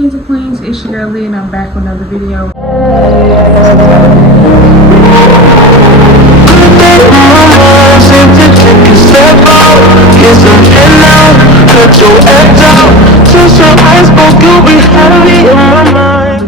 Kings and Queens, it's your girl Lee, and I'm back with another video. I'm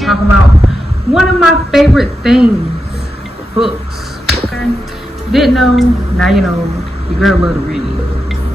talking about one of my favorite things, books. Okay, didn't know, now you know. Your girl love to read.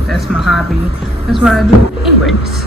That's my hobby. That's what I do. Anyways,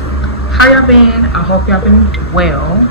how y'all been? I hope y'all been well.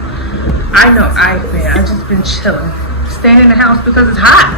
I know I've been. I just been chilling, staying in the house because it's hot.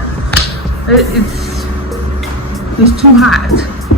It's too hot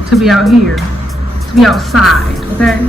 to be out here, to be outside. Okay.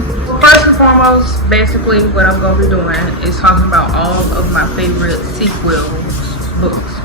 First and foremost, basically what I'm gonna be doing is talking about all of my favorite sequels,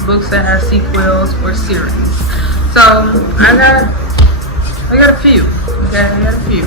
books that have sequels or series. So I got a few. Okay, I got a few.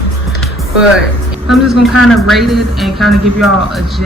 But I'm just gonna kind of rate it and kind of give y'all a gist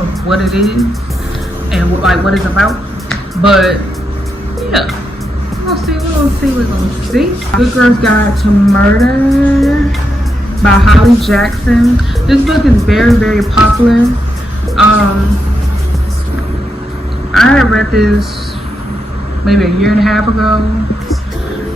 of what it is and what it's about. But yeah, we're gonna see. Good Girl's Guide to Murder by Holly Jackson. This book is very, very popular. I had read this maybe a year and a half ago,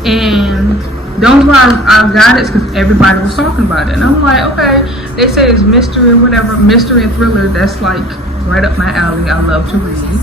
and the only why I got it is because everybody was talking about it, and I'm like, okay, they say it's mystery or whatever, mystery and thriller. That's like right up my alley. I love to read,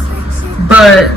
but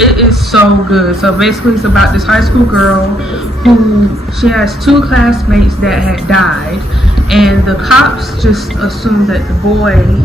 it is so good. So basically, it's about this high school girl who she has two classmates that had died, and the cops just assumed that the boy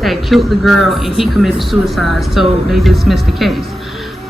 had killed the girl and he committed suicide, so they dismissed the case.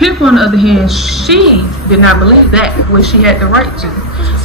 Pip, on the other hand, she did not believe that when she had the right to.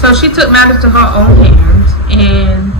So she took matters to her own hands and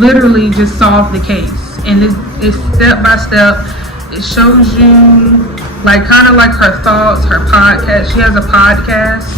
literally just solved the case. And it's step by step. It shows you kind of like her thoughts, her podcast. She has a podcast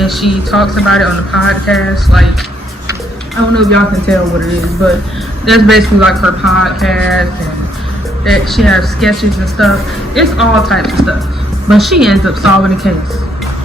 and she talks about it on the podcast. I don't know if y'all can tell what it is, but that's basically like her podcast, and that she has sketches and stuff. It's all types of stuff. But she ends up solving the case.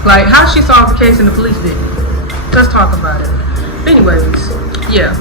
How she solved the case and the police did. Let's talk about it. Anyways, yeah.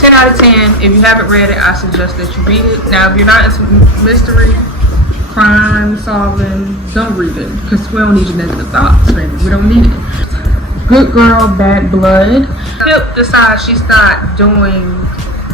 10 out of 10. If you haven't read it, I suggest that you read it. Now, if you're not into mystery, crime solving, don't read it. Because we don't need your negative thoughts, baby. We don't need it. Good Girl, Bad Blood. Pip decides she's not doing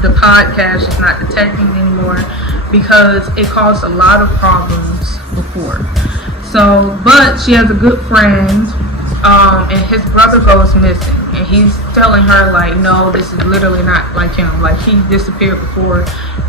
the podcast. She's not detecting anymore because it caused a lot of problems before. So, but she has a good friend, and his brother goes missing, and he's telling her no, this is literally not like him. He disappeared before,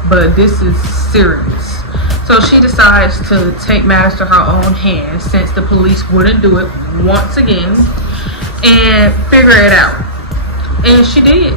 but this is serious. So she decides to take matters to her own hands, since the police wouldn't do it once again, and figure it out. And she did.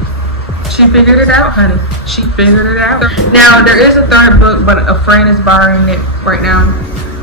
She figured it out, honey. She figured it out. Now, there is a third book, but a friend is borrowing it right now.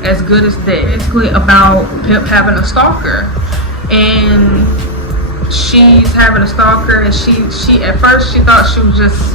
As Good as Dead. Basically about Pip having a stalker. And she's having a stalker, and she at first she thought she was just,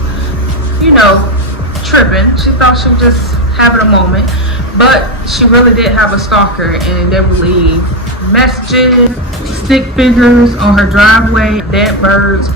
tripping. She thought she was just having a moment. But she really did have a stalker, and they would leave messages, stick figures on her driveway, dead birds,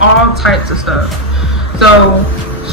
all types of stuff. So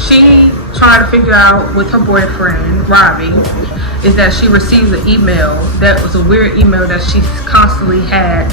she tried to figure out with her boyfriend Robbie is that she receives an email that was a weird email that she constantly had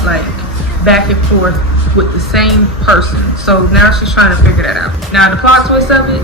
back and forth with the same person. So now she's trying to figure that out. Now the plot twist of it,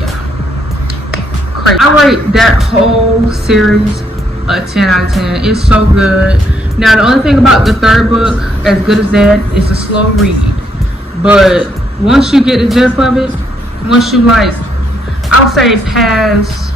yeah, crazy. I rate that whole series a 10 out of 10. It's so good. Now the only thing about the third book, As Good as Dead, it's a slow read. But once you get the gist of it, once you I'll say past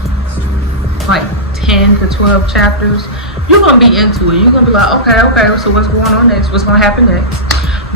10 to 12 chapters, you're gonna be into it. You're gonna be okay, so what's going on next? What's gonna happen next?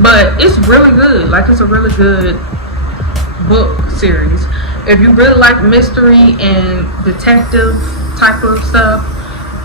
But it's really good. It's a really good book series. If you really like mystery and detective type of stuff,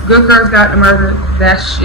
Good Girl's Guide to Murder, that's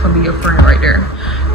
gonna be your friend right there.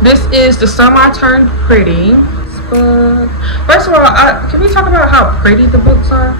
This is The Summer I Turned Pretty book. First of all, can we talk about how pretty the books are?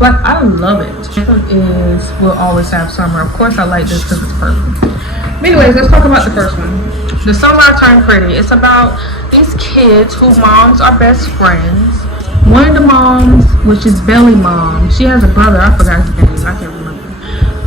I love it. This book is We'll Always Have Summer. Of course I like this because it's purple. But anyways, let's talk about the first one. The Summer I Turned Pretty. It's about these kids whose moms are best friends. One of the moms which is Belly mom. She has a brother, I forgot his name, I can't remember.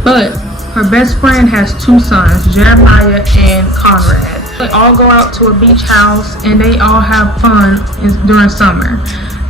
But her best friend has 2 sons, Jeremiah and Conrad. They all go out to a beach house and they all have fun during summer.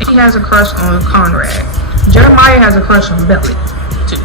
He has a crush on Conrad. Jeremiah has a crush on Belly too.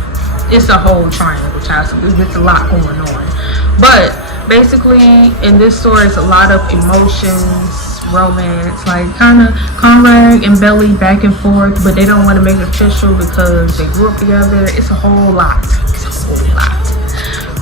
It's a whole triangle, child. So it's a lot going on. But basically, in this story, it's a lot of emotions, romance, like kind of Conrad and Belly back and forth, but they don't want to make it official because they grew up together. It's a whole lot. It's a whole lot.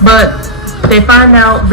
But they find out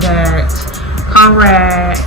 that Conrad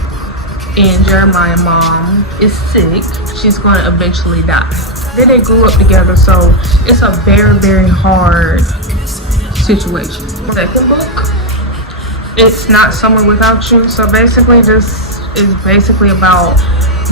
and Jeremiah's mom is sick. She's going to eventually die. Then they grew up together, so it's a very, very hard situation. Second book, it's Not Summer Without You. So basically, this is basically about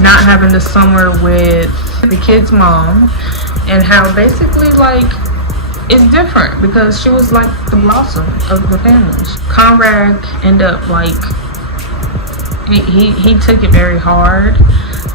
not having the summer with the kid's mom, and how basically like it's different because she was like the blossom of the family. Conrad ended up like he took it very hard.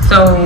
So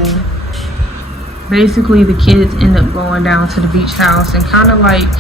basically the kids end up going down to the beach house and kind of like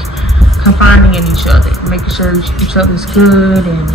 confiding in each other, making sure each other's good and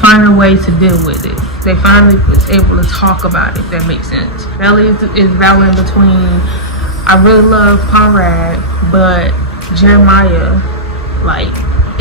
finding a way to deal with it. They finally was able to talk about it, if that makes sense. Belly is battling between, I really love Conrad, but Jeremiah, like,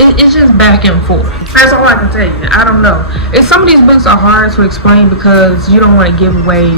it's just back and forth. That's all I can tell you. I don't know. Some of these books are hard to explain because you don't want to give away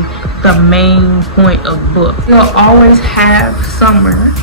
the main point of the book. You'll always have summer.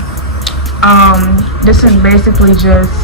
This is basically just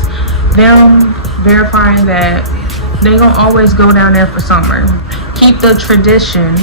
them verifying that they're gonna always go down there for summer. Keep the tradition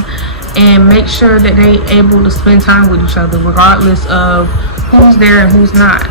and make sure that they able to spend time with each other regardless of who's there and who's not.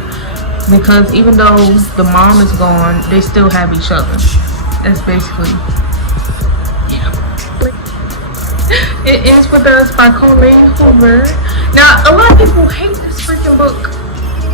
Because even though the mom is gone, they still have each other. That's basically, yeah. It Ends With Us by Colleen Hoover. Now, a lot of people hate this freaking book.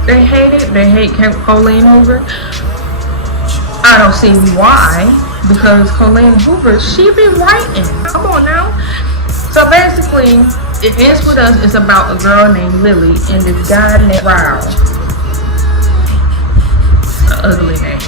They hate it. They hate Colleen Hoover. I don't see why. Because Colleen Hoover, she been writing. Come on now. So basically, It Ends With Us is about a girl named Lily and this guy named Rao. An ugly name.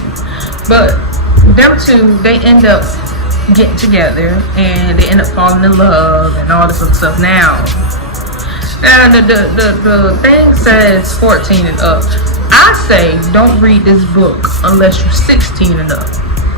But them two, they end up getting together and they end up falling in love and all this other stuff. Now, and the thing says 14 and up. I say don't read this book unless you're 16 and up.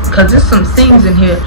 Because there's some scenes in here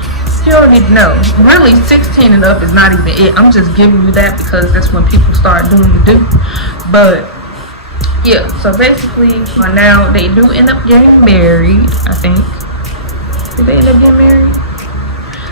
you don't need to know. Really, 16 and up is not even it. I'm just giving you that because that's when people start doing the do. But yeah, so basically now they do end up getting married, I think. Did they end up getting married?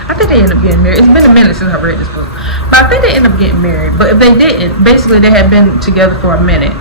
I think they end up getting married. It's been a minute since I read this book, but I think they end up getting married. But if they didn't, basically they had been together for a minute,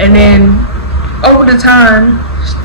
and then over the time,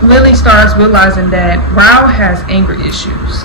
Lily starts realizing that Rao has anger issues,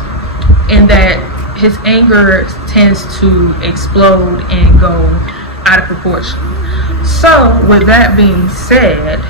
and that his anger tends to explode and go out of proportion. So with that being said,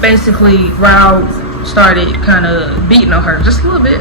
basically Rao started kind of beating on her just a little bit.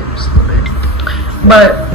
But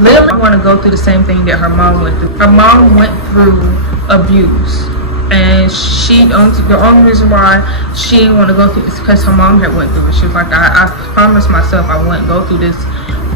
Lily want to go through the same thing that her mom went through. Her mom went through abuse, and the only reason why she didn't want to go through it is because her mom had went through it. She was like, I promised myself I wouldn't go through this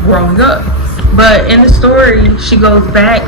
growing up. But in the story, she goes back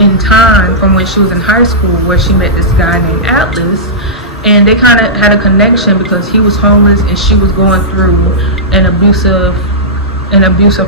in time from when she was in high school, where she met this guy named Atlas, and they kind of had a connection because he was homeless and she was going through an abusive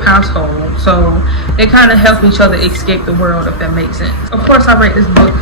household. So they kind of help each other escape the world, if that makes sense. Of course, I rate this book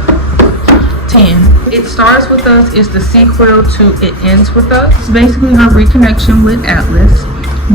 10. It Starts With Us is the sequel to It Ends With Us. It's basically her reconnection with Atlas.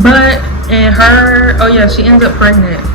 But she ends up pregnant.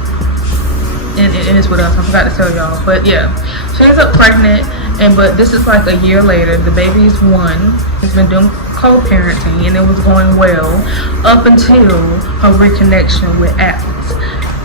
And It Ends With Us. I forgot to tell y'all. But yeah, she ends up pregnant. But this is like a year later. The baby's 1. She's been doing co-parenting and it was going well up until her reconnection with Atlas.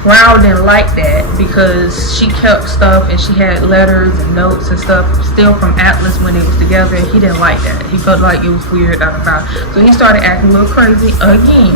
Rao didn't like that because she kept stuff and she had letters and notes and stuff still from Atlas when they was together. He didn't like that. He felt like it was weird. So he started acting a little crazy again.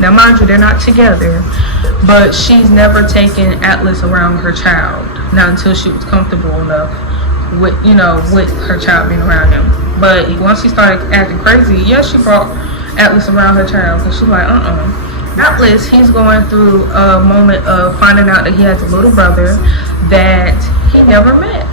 Now mind you, they're not together, but she's never taken Atlas around her child, not until she was comfortable enough with, you know, with her child being around him. But once she started acting crazy, yes, she brought Atlas around her child, because she's like, Atlas, he's going through a moment of finding out that he has a little brother that he never met.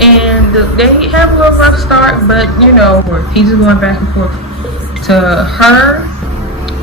And they have a little rough start, but, you know, he's just going back and forth to her,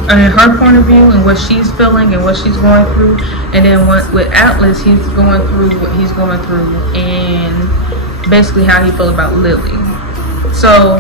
and her point of view and what she's feeling and what she's going through. And then with Atlas, he's going through what he's going through and basically how he feels about Lily. So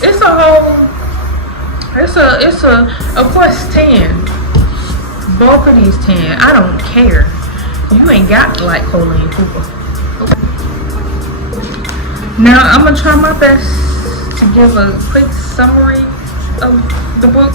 it's a whole, it's a of course 10. Both of these 10. I don't care. You ain't got to like Colleen Cooper. Now I'm gonna try my best to give a quick summary of the book.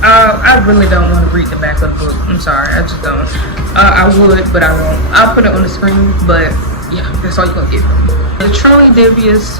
I really don't want to read the back of the book. I'm sorry, I just don't. I would, but I won't. I'll put it on the screen, but yeah, that's all you're gonna get from me. The Truly Devious.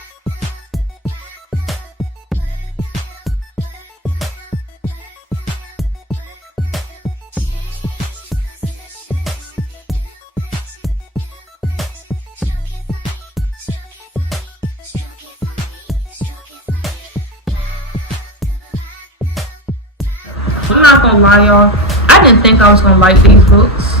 I'm not gonna lie, y'all, I didn't think I was gonna like these books,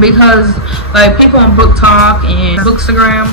because like people on Book Talk and Bookstagram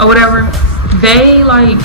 or whatever, they like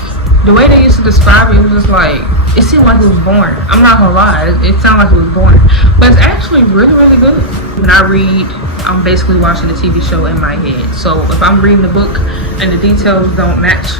the way they used to describe it, was just like, it seemed like it was boring. I'm not gonna lie, it sounded like it was boring, but it's actually really, really good. When I read, I'm basically watching the TV show in my head. So if I'm reading the book and the details don't match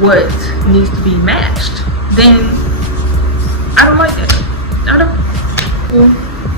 what needs to be matched, then I don't like it. I don't.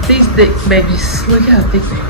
These thick babies, look how thick they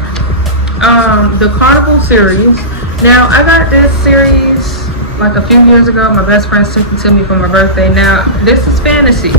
are. The Carnival series. Now I got this series like a few years ago. My best friend sent it to me for my birthday. Now this is fantasy.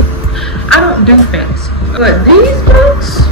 I don't do fantasy, but these books,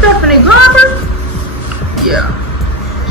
Stephanie Garber, yeah,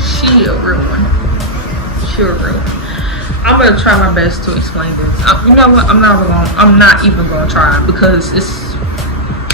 she a real one. She a real one. I'm gonna try my best to explain this. You know what? I'm not even gonna try, because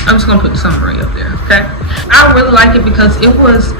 I'm just gonna put the summary up there, okay? I really like it because it was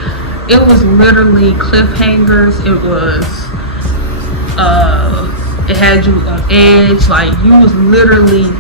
literally cliffhangers. It had you on edge. Like, you was literally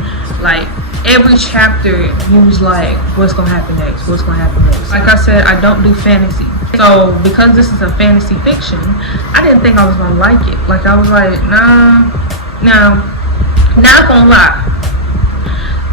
like, every chapter you was like, what's gonna happen next? What's gonna happen next? Like I said, I don't do fantasy. So because this is a fantasy fiction, I didn't think I was gonna like it. Like, I was like, nah, not gonna lie.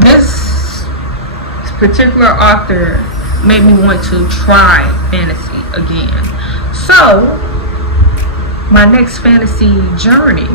This particular author made me want to try fantasy again. So my next fantasy journey,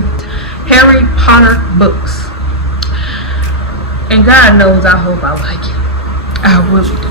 Harry Potter books. And God knows, I hope I like it. I really do.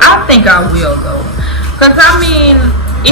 I think I will though, because I mean,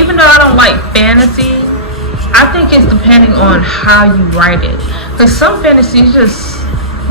even though I don't like fantasy, I think it's depending on how you write it. Because some fantasy is just,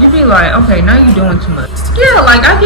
you be like, okay, now you're doing too much. Yeah, like I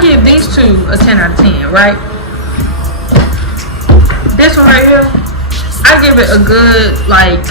give these two a 10 out of 10, right? This one right here, I give it a good like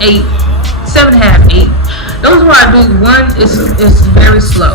8, 7.5, 8. Those are what I do. One is very slow,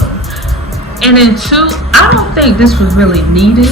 and then 2, I don't think this was really needed.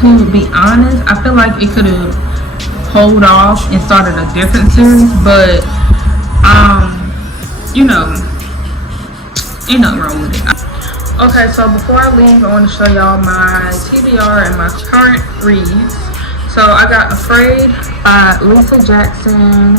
To be honest, I feel like it could have hold off and started a different series, but you know, ain't nothing wrong with it. Okay, so before I leave, I want to show y'all my TBR and my current reads. So I got Afraid by Lisa Jackson,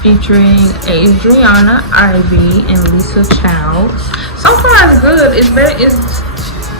featuring Adriana Ivy and Lisa Childs. So far it's good. It's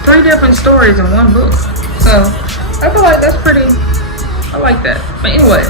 3 different stories in one book. So I feel like that's pretty, I like that. But anyways,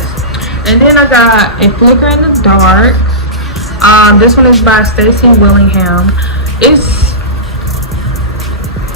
and then I got A Flicker in the Dark. This one is by Stacey Willingham.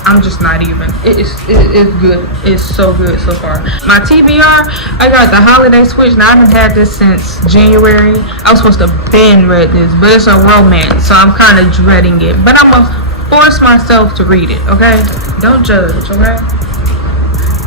I'm just not even. It's good. It's so good so far. My TBR, I got the Holiday Switch. Now I haven't had this since January. I was supposed to read this, but it's a romance, so I'm kind of dreading it. But I'm gonna force myself to read it. Okay? Don't judge. Okay?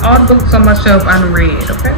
All the books on my shelf I done read, okay?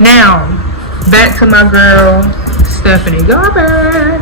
Now, back to my girl, Stephanie Garber.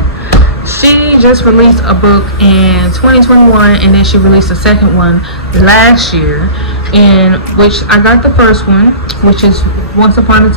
She just released a book in 2021, and then she released a second one last year, in which I got the first one, which is Once Upon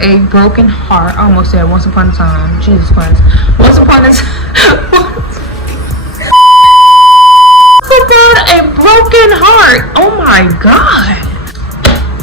a Broken Heart. I almost said Once Upon a Time. Jesus Christ. Once Upon a Broken Heart. Oh my God.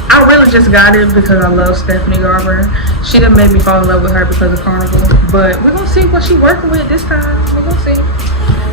I really just got it because I love Stephanie Garber. She done made me fall in love with her because of Carnival. But we're gonna see what she's working with this time. We're gonna see.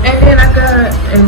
And then I got a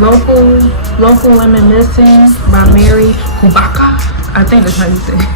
Local Women Missing by Mary Kubaka. I think that's how you say it.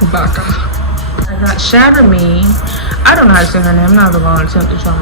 Kubaka. I got Shatter Me. I don't know how to say her name. I'm not gonna attempt to try.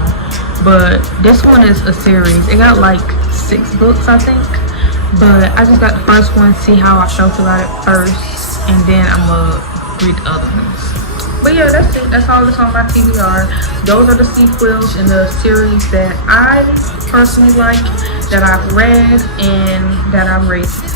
But this one is a series. It got like 6 books, I think. But I just got the first one, see how I felt about it first, and then I'm gonna read the other ones. But yeah, that's it. That's all that's on my TBR. Those are the sequels in the series that I personally like, that I've read, and that I've rated.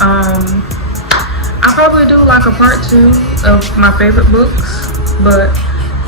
I'll probably do like a part 2 of my favorite books, but,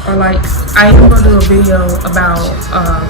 or like, I am gonna do a video about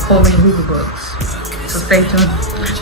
Colleen Hoover books. So stay tuned.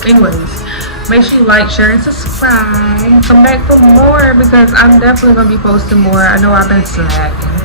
Anyways, make sure you like, share, and subscribe. Come back for more because I'm definitely gonna be posting more. I know I've been slacking,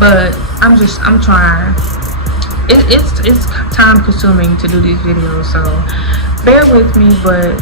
but I'm trying. It's time consuming to do these videos, so bear with me, but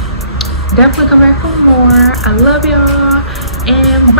definitely come back for more. I love y'all, and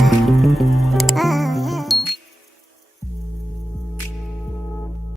bye.